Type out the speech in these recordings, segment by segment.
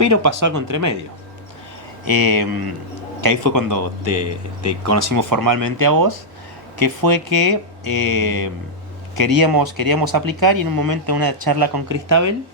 pero pasó algo entre medio. Que ahí fue cuando te conocimos formalmente a vos, que fue que queríamos aplicar, y en un momento, en una charla con Cristabel,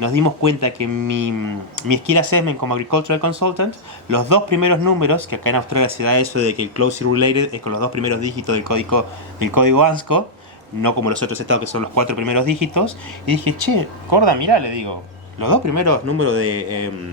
nos dimos cuenta que mi skill assessment como agricultural consultant, los 2 primeros números, que acá en Australia se da eso de que el closely related es con los 2 primeros dígitos del código ANSCO, no como los otros estados que son los 4 primeros dígitos. Y dije, che, Corda, mirá, le digo, los 2 primeros números de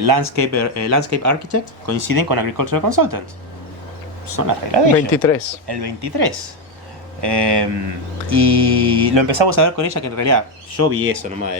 landscape architect coinciden con agricultural consultant. Son las reglas de 23. El 23. Y lo empezamos a ver con ella, que en realidad yo vi eso nomás,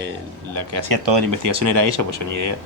la que hacía toda la investigación era ella, pues yo ni idea.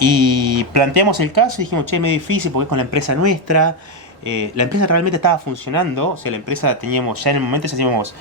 Y planteamos el caso y dijimos, che, es medio difícil porque es con la empresa nuestra. La empresa realmente estaba funcionando, o sea, la empresa teníamos, ya en el momento ya teníamos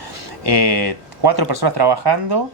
4 personas trabajando,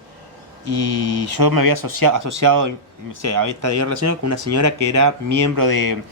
y yo me había asociado, no sé, había estado relacionado con una señora que era miembro del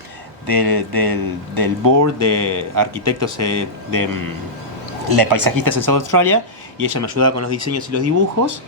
board de arquitectos de paisajistas en South Australia, y ella me ayudaba con los diseños y los dibujos,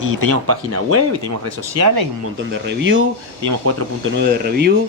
y teníamos página web, y teníamos redes sociales, y un montón de review, teníamos 4.9 de review,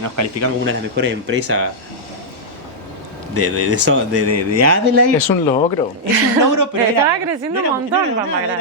nos calificaron como una de las mejores empresas de Adelaide. Es un logro. Es un logro, pero estaba creciendo un montón,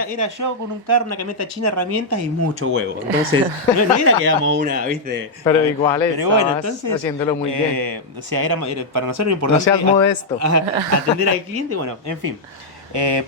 era yo con un carro, una camioneta china, herramientas y mucho huevo. Entonces, no era que éramos una, ¿viste? Pero igual pero bueno, entonces, haciéndolo muy bien. O sea, era para nosotros era importante. No seas modesto. Atender al cliente, bueno, en fin.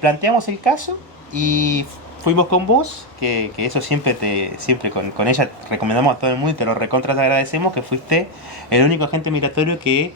Planteamos el caso y fuimos con vos, que eso siempre con ella recomendamos a todo el mundo y te lo recontras agradecemos, que fuiste el único agente migratorio que,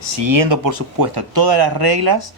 siguiendo por supuesto todas las reglas,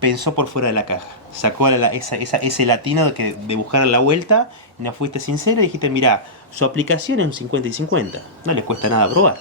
pensó por fuera de la caja. Sacó ese latino de buscar la vuelta, y nos fuiste sincero y dijiste, mirá, su aplicación es un 50 y 50, no les cuesta nada probar.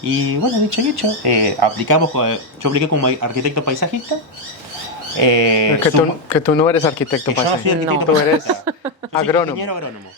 Y bueno, dicho y hecho, aplicamos, yo apliqué como arquitecto paisajista. Que tú no eres arquitecto paisajista, no, tú eres agrónomo. Ingeniero agrónomo.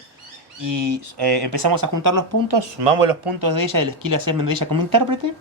Y empezamos a juntar los puntos, sumamos los puntos de ella, del skill assessment de ella como intérprete.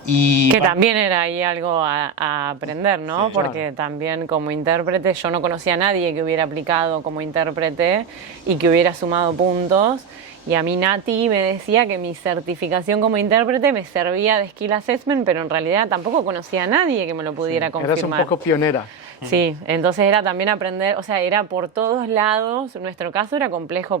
Y que también era ahí algo a aprender, ¿no? Sí, porque claro. también como intérprete yo no conocía a nadie que hubiera aplicado como intérprete y que hubiera sumado puntos. Y a mí Nati me decía que mi certificación como intérprete me servía de skill assessment, pero en realidad tampoco conocía a nadie que me lo pudiera confirmar. Eras un poco pionera. Sí, entonces era también aprender, o sea, era por todos lados, nuestro caso era complejo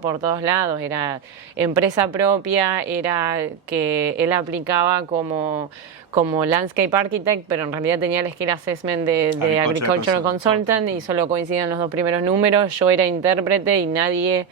por todos lados, era empresa propia, era que él aplicaba como landscape architect, pero en realidad tenía el skill assessment de agricultural consultant y solo coincidían los 2 primeros números, yo era intérprete y nadie...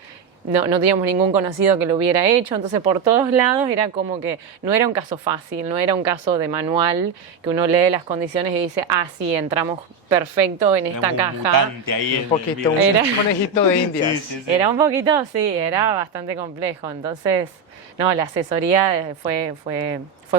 No teníamos ningún conocido que lo hubiera hecho, entonces por todos lados era como que no era un caso fácil, no era un caso de manual que uno lee las condiciones y dice, sí, entramos perfecto en esta caja. Ahí Un poquito, un conejito de Indias. Sí. Era un poquito, sí, era bastante complejo, entonces, no, la asesoría fue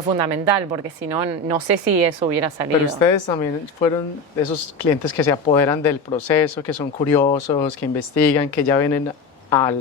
fundamental, porque si no, no sé si eso hubiera salido. Pero ustedes también fueron de esos clientes que se apoderan del proceso, que son curiosos, que investigan, que ya vienen a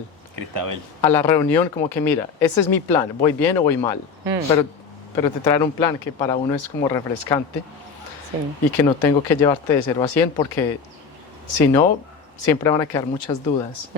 la reunión como que mira, este es mi plan, voy bien o voy mal, pero te traen un plan que para uno es como refrescante, sí. Y que no tengo que llevarte de 0 a 100 porque si no, siempre van a quedar muchas dudas.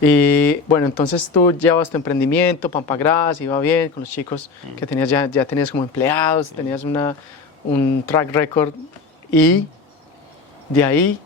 Y bueno, entonces tú llevas tu emprendimiento, Pampagras, iba bien con los chicos que tenías ya tenías como empleados, tenías un track record y de ahí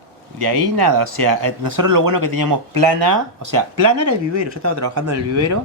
nada, o sea, nosotros lo bueno que teníamos plan A, o sea, plan A era el vivero, yo estaba trabajando en el vivero,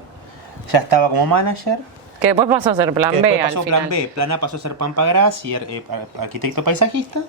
ya estaba como manager. Que después pasó a ser plan B al plan final. B, plan A pasó a ser Pampagras y arquitecto paisajista.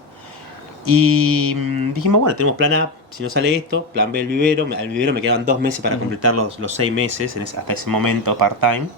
Y dijimos, bueno, tenemos plan A, si no sale esto, plan B el vivero. Al vivero me quedaban 2 meses para completar los 6 meses, hasta ese momento part-time.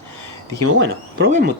Dijimos, bueno, probemos,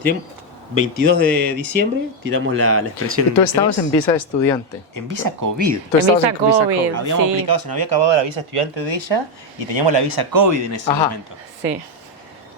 22 de diciembre tiramos la expresión. ¿Y tú estabas en visa de estudiante? En visa COVID. En visa COVID. Habíamos aplicado, se nos había acabado la visa estudiante de ella y teníamos la visa COVID en ese momento. Sí.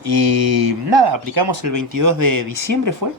Y nada, aplicamos el 22 de diciembre fue.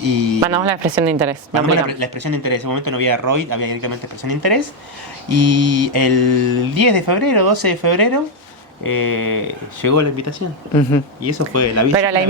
Y mandamos la expresión de interés. Mandamos la expresión de interés. En ese momento no había ROI, había directamente expresión de interés. Y el 10 de febrero, 12 de febrero, llegó la invitación. Y eso fue la visa. Pero la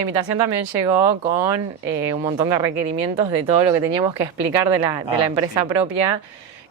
invitación también llegó con un montón de requerimientos de todo lo que teníamos que explicar de la empresa propia,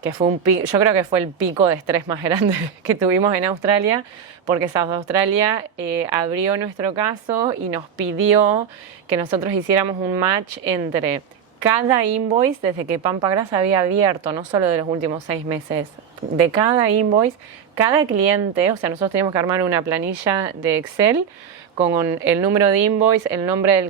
que fue yo creo que fue el pico de estrés más grande que tuvimos en Australia, porque South Australia abrió nuestro caso y nos pidió que nosotros hiciéramos un match entre cada invoice desde que Pampagras había abierto, no solo de los últimos 6 meses, de cada invoice, cada cliente, o sea, nosotros teníamos que armar una planilla de Excel con el número de invoice, el nombre del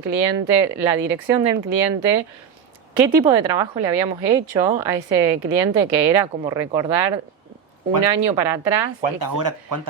cliente, la dirección del cliente, qué tipo de trabajo le habíamos hecho a ese cliente, que era como recordar un año para atrás. ¿Cuántas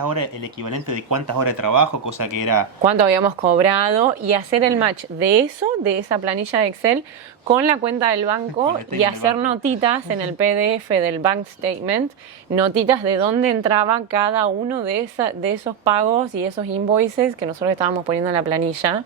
horas, el equivalente de cuántas horas de trabajo, cosa que era? Cuánto habíamos cobrado y hacer el match de eso, de esa planilla de Excel, con la cuenta del banco y hacer notitas en el PDF del bank statement, notitas de dónde entraba cada uno de esos pagos y esos invoices que nosotros estábamos poniendo en la planilla,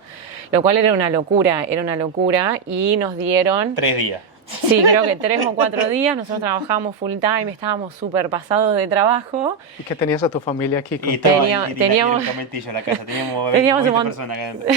lo cual era una locura y nos dieron 3 días. Sí, creo que 3 o 4 días. Nosotros trabajábamos full time, estábamos súper pasados de trabajo. ¿Y qué tenías a tu familia aquí? Teníamos un comentillo en la casa, teníamos un personas acá adentro.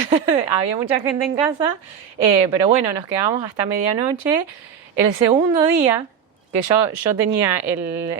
Había mucha gente en casa, pero bueno, nos quedábamos hasta medianoche. El segundo día, que yo tenía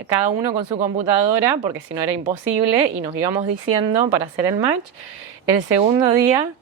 cada uno con su computadora, porque si no era imposible, y nos íbamos diciendo para hacer el match. El segundo día,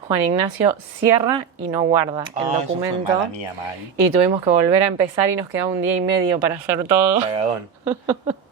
Juan Ignacio cierra y no guarda el documento. Eso fue mala mía, mal. Y tuvimos que volver a empezar y nos quedaba 1 día y medio para hacer todo. Cagadón.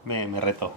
Me retó.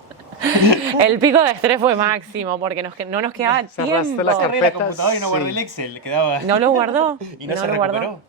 El pico de estrés fue máximo porque no nos quedaba tiempo. La Cerré la carpeta, computadora y no guardé el Excel. Quedaba... No lo guardó. Y no se recuperó.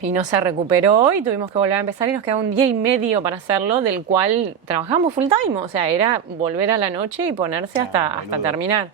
Y no se recuperó y tuvimos que volver a empezar y nos quedaba 1 día y medio para hacerlo, del cual trabajamos full time. O sea, era volver a la noche y ponerse hasta terminar.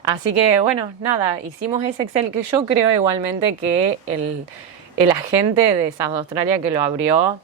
Así que, bueno, nada, hicimos ese Excel que yo creo igualmente que el agente de South Australia que lo abrió,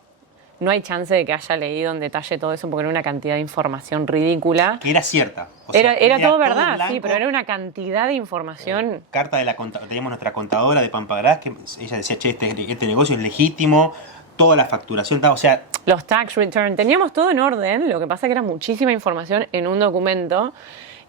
no hay chance de que haya leído en detalle todo eso porque era una cantidad de información ridícula. Que era cierta. O sea, era todo verdad, blanco, sí, pero era una cantidad de información. Carta de teníamos nuestra contadora de Pampagras, que ella decía, che, este negocio es legítimo, toda la facturación, o sea... Los tax return, teníamos todo en orden, lo que pasa es que era muchísima información en un documento.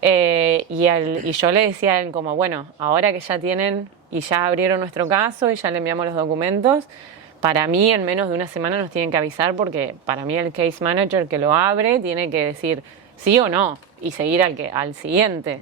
Y yo le decía a él como, bueno, ahora que ya tienen y ya abrieron nuestro caso y ya le enviamos los documentos, para mí en menos de una semana nos tienen que avisar porque para mí el case manager que lo abre tiene que decir sí o no y seguir al siguiente.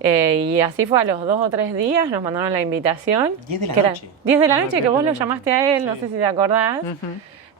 Y así fue. A los 2 o 3 días nos mandaron la invitación. 10 de la noche. 10 de la noche, que vos lo llamaste a él, sí. No sé si te acordás.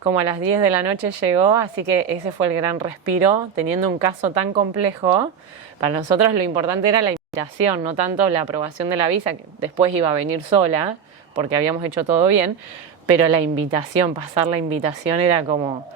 Como a las 10 de la noche llegó, así que ese fue el gran respiro, teniendo un caso tan complejo. Para nosotros lo importante era la invitación, no tanto la aprobación de la visa, que después iba a venir sola, porque habíamos hecho todo bien, pero la invitación, pasar la invitación era como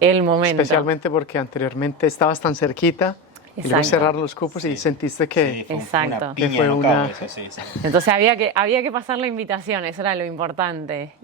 el momento. Especialmente porque anteriormente estabas tan cerquita. Y luego cerrar los cupos y sentiste que... Sí, exacto. Una piña eso, sí. Entonces había que pasar la invitación, eso era lo importante.